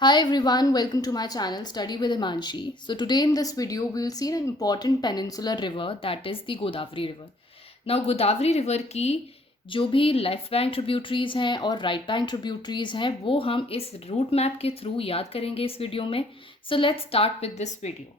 Hi everyone, welcome to my channel Study with Himanshi. So today in this video we will see an important peninsular river, that is the Godavari river. Now Godavari river की जो भी left bank tributaries हैं और right bank tributaries हैं वो हम इस route map के थ्रू याद करेंगे इस वीडियो में. So let's start with this video.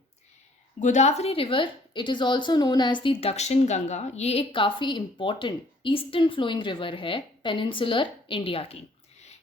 Godavari river, it is also known as the Dakshin Ganga. ये एक काफ़ी इम्पॉर्टेंट ईस्टर्न फ्लोइंग रिवर है पेनिनसुलर इंडिया की.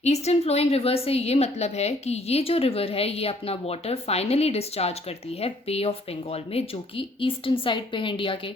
ईस्टर्न फ्लोइंग रिवर से ये मतलब है कि ये जो रिवर है ये अपना वाटर फाइनली डिस्चार्ज करती है बे ऑफ बंगाल में, जो कि ईस्टर्न साइड पे है इंडिया के.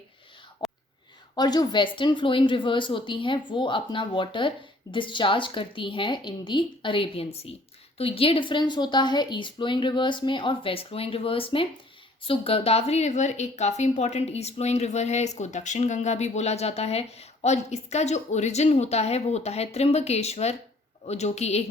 और जो वेस्टर्न फ्लोइंग रिवर्स होती हैं वो अपना वाटर डिस्चार्ज करती हैं इन दी अरेबियन सी. तो ये डिफरेंस होता है ईस्ट फ्लोइंग रिवर्स में और वेस्ट फ्लोइंग रिवर्स में. सो गोदावरी रिवर एक काफ़ी इंपॉर्टेंट ईस्ट फ्लोइंग रिवर है. इसको दक्षिण गंगा भी बोला जाता है. और इसका जो ओरिजिन होता है वो होता है त्र्यंबकेश्वर, जो कि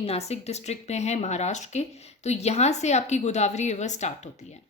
नासिक डिस्ट्रिक्ट में है महाराष्ट्र के. तो यहाँ से आपकी गोदावरी रिवर स्टार्ट होती है.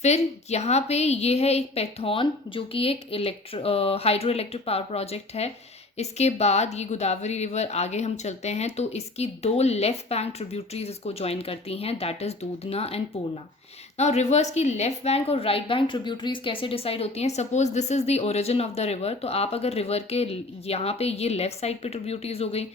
फिर यहाँ पे ये है एक पैथॉन, जो कि एक हाइड्रो इलेक्ट्रिक पावर प्रोजेक्ट है. इसके बाद ये गोदावरी रिवर आगे हम चलते हैं तो इसकी दो लेफ्ट बैंक ट्रिब्यूटरीज इसको ज्वाइन करती हैं, दैट इज़ दूधना एंड पूर्णा. नाउ रिवर्स की लेफ्ट बैंक और राइट बैंक ट्रिब्यूटरीज कैसे डिसाइड होती हैं? Suppose this is the origin of the river, तो आप अगर रिवर के यहाँ पे ये लेफ्ट साइड पे ट्रिब्यूटरीज हो गई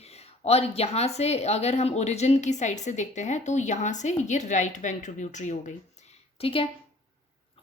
और यहाँ से अगर हम ओरिजिन की साइड से देखते हैं तो यहाँ से ये राइट बैंक ट्रिब्यूटरी हो गई. ठीक है.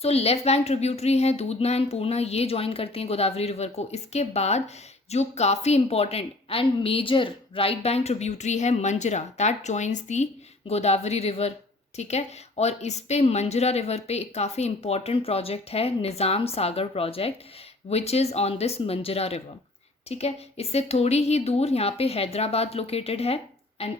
सो लेफ्ट बैंक ट्रिब्यूटरी है दूधना एंड पूर्णा, ये ज्वाइन करती हैं गोदावरी रिवर को. इसके बाद जो काफ़ी important and major right bank tributary है Manjra, that joins the Godavari river. ठीक है. और इस पे मंजरा रिवर पे एक काफ़ी इंपॉर्टेंट प्रोजेक्ट है Nizam Sagar project, which is on this Manjra river. ठीक है. इससे थोड़ी ही दूर यहाँ पे हैदराबाद लोकेटेड है. एंड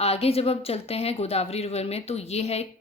आगे जब आप चलते हैं गोदावरी रिवर में तो ये है एक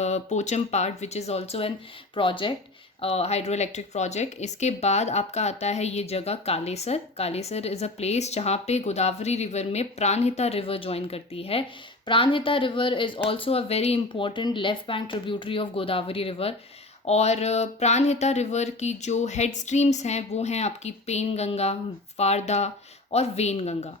Pochampad which is also an project, hydro electric project. इसके बाद आपका आता है ये जगह Kaleshwar. Kaleshwar is a place जहाँ पे गोदावरी रिवर में प्राणहिता रिवर ज्वाइन करती है. Pranhita river is also a very important left bank tributary of Godavari river. और प्राणहिता रिवर की जो हेड स्ट्रीम्स हैं वो हैं आपकी पेन गंगा, वारदा और वेन गंगा.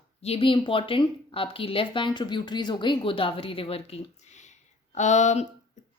ये भी इम्पॉर्टेंट आपकी लेफ्ट बैंक ट्रिब्यूटरीज हो गई गोदावरी रिवर की.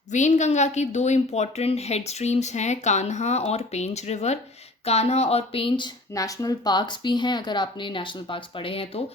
वेन गंगा की दो इम्पॉर्टेंट हेड स्ट्रीम्स हैं कान्हा और पेंच रिवर. कान्हा और पेंच नेशनल पार्क्स भी हैं, अगर आपने नेशनल पार्क्स पढ़े हैं तो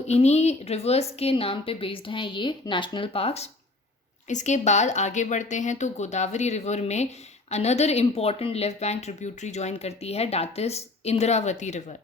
इन्हीं रिवर्स के नाम पे बेस्ड हैं ये नेशनल पार्क्स. इसके बाद आगे बढ़ते हैं तो गोदावरी रिवर में another important left bank tributary join करती है, that is Indravati river.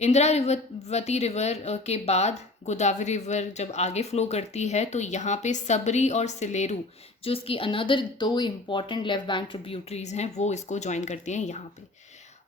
Indravati river के बाद गोदावरी रिवर जब आगे फ्लो करती है तो यहाँ पे सबरी और सिलेरू, जो इसकी अनदर दो इम्पॉर्टेंट लेफ्ट बैंक ट्रिब्यूटरीज हैं, वो इसको ज्वाइन करती हैं यहाँ पे.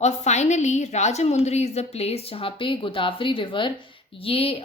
और finally Rajahmundry is the place जहाँ पे गोदावरी रिवर ये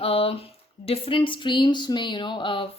डिफरेंट स्ट्रीम्स में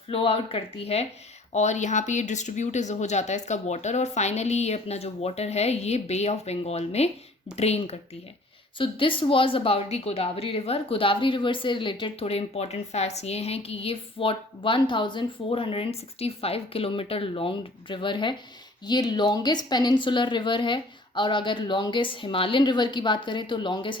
फ्लो आउट करती है और यहाँ पे ये डिस्ट्रीब्यूट हो जाता है इसका वाटर. और फाइनली ये अपना जो वाटर है ये बे ऑफ बंगाल में ड्रेन करती है. So this was about the Godavari river. Godavari river से रिलेटेड थोड़े इंपॉर्टेंट फैक्ट्स ये हैं कि ये 1465 किलोमीटर लॉन्ग रिवर है. ये लॉन्गेस्ट पेनिनसुलर रिवर है. और अगर लॉन्गेस्ट हिमालयन रिवर की बात करें तो लॉन्गेस्ट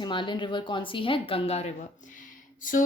हिमालयन रिवर कौन सी है? Ganga river. So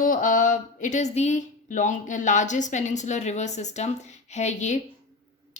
it is the largest peninsular river system है ये.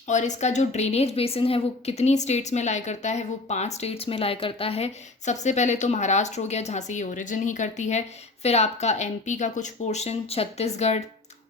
और इसका जो ड्रेनेज बेसिन है वो कितनी स्टेट्स में लाई करता है? वो 5 स्टेट्स में लाई करता है. सबसे पहले तो महाराष्ट्र हो गया जहाँ से ये ओरिजिन ही करती है. फिर आपका एमपी का कुछ portion, Chhattisgarh,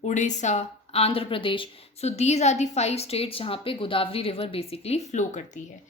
Orissa, Andhra Pradesh. So these are the 5 states जहाँ पे गोदावरी रिवर बेसिकली फ्लो करती है.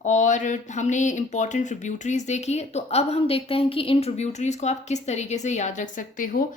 और हमने इम्पॉर्टेंट ट्रिब्यूटरीज देखी. तो अब हम देखते हैं कि इन ट्रिब्यूटरीज को आप किस तरीके से याद रख सकते हो.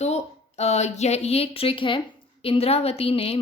तो ये एक ट्रिक है. इंद्रावती ने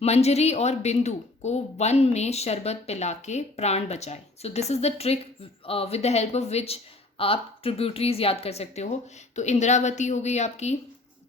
मंजरी और बिंदु को वन में शरबत पिला के प्राण बचाए. सो this is the trick with the help of which आप ट्रिब्यूटरीज याद कर सकते हो. तो इंद्रावती हो गई आपकी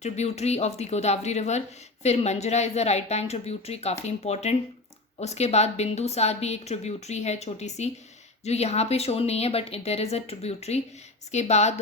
tributary of the Godavari river. फिर Manjra is the right bank tributary, काफ़ी इंपॉर्टेंट. उसके बाद बिंदुसार भी एक ट्रिब्यूटरी है छोटी सी, जो यहाँ पे शो नहीं है but there is a tributary. इसके बाद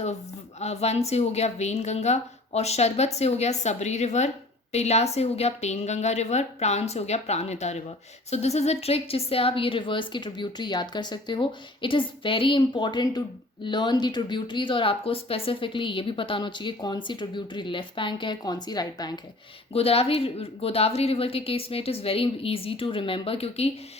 वन से हो गया वेन गंगा और शरबत से हो गया सबरी रिवर. पिला से हो गया पेनगंगा रिवर, प्राण से हो गया Pranhita river. So this is a trick जिससे आप ये रिवर्स की ट्रिब्यूटरी याद कर सकते हो. It is very important to learn the tributaries, और आपको स्पेसिफिकली ये भी पता होना चाहिए कौन सी ट्रिब्यूटरी लेफ्ट बैंक है, कौन सी राइट बैंक है. गोदावरी रिवर के केस में it is very easy to remember, क्योंकि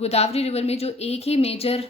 गोदावरी रिवर में जो एक ही मेजर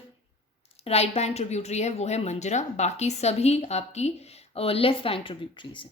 राइट बैंक ट्रिब्यूटरी है वो है मंजरा, बाकी सभी आपकी लेफ्ट बैंक ट्रिब्यूटरीज हैं.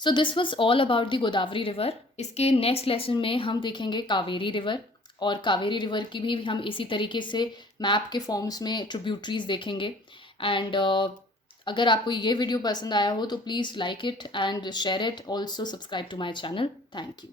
So this was all about the Godavari river. इसके नेक्स्ट लेसन में हम देखेंगे कावेरी रिवर, और कावेरी रिवर की भी हम इसी तरीके से मैप के फॉर्म्स में ट्रिब्यूटरीज देखेंगे. एंड अगर आपको ये वीडियो पसंद आया हो तो please like it and share it. Also subscribe to my channel. Thank you.